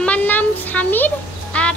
আমার নাম সামির। আর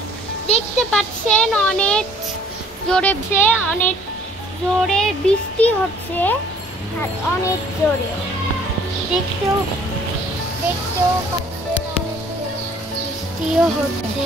দেখতে পাচ্ছেন অনেক জোরে বৃষ্টি হচ্ছে, আর অনেক জোরে দেখতেও পাচ্ছেন অনেক বৃষ্টিও হচ্ছে।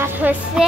আর হচ্ছে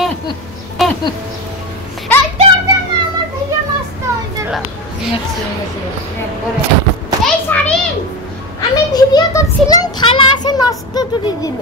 আমার ভিডিও নষ্ট হয়ে গেল। এই শারিন, আমি ভিডিও করছিলাম, থালা আছে নষ্ট করে দিল।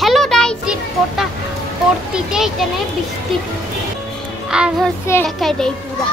হ্যালো গাইস, ফোটা পড়তিতে এখানে বৃষ্টি আর হচ্ছে একাই দেয় পুরা।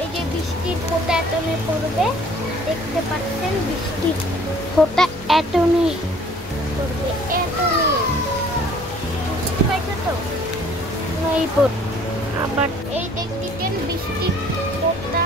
এই যে বৃষ্টির ফোঁটা এতনে পড়বে, দেখতে পাচ্ছেন বৃষ্টির ফোঁটা এতনে পড়বে, এতনে বুঝতে পারছো তো? এই আবার এই দেখতেছেন বৃষ্টির ফোঁটা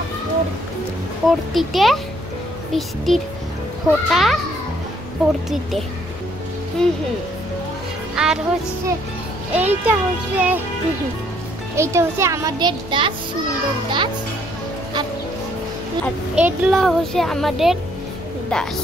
পড়তিতে, বৃষ্টির ফোঁটা পড়তিতে। আর হচ্ছে এইটা হচ্ছে আমাদের গাছ, সুন্দর গাছ। আর এগুলো হচ্ছে আমাদের গাছ।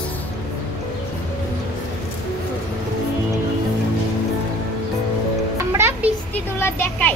আমরা বৃষ্টিগুলো দেখাই।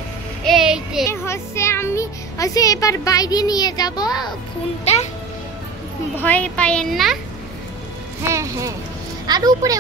এই যে হচ্ছে আমি এবার বাইরে নিয়ে যাব ফোনটা, ভয় পাইয়েন না। হ্যাঁ, আর উপরে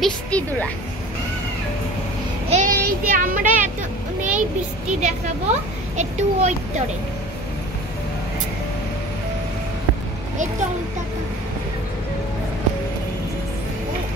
বৃষ্টি দুলা। এই যে আমরা এই বৃষ্টি দেখাবো, একটু ওয়েট করেন।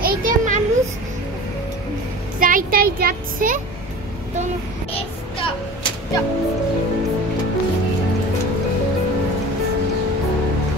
এই যে মানুষ যাইতাই যাচ্ছে, তো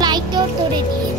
লাইটও করে দিয়ে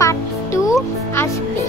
পার্ট 2 আসবে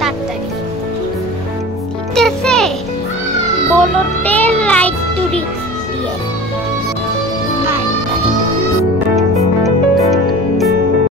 তাড়াতাড়ি। বলতে লাইট টু দিয়ে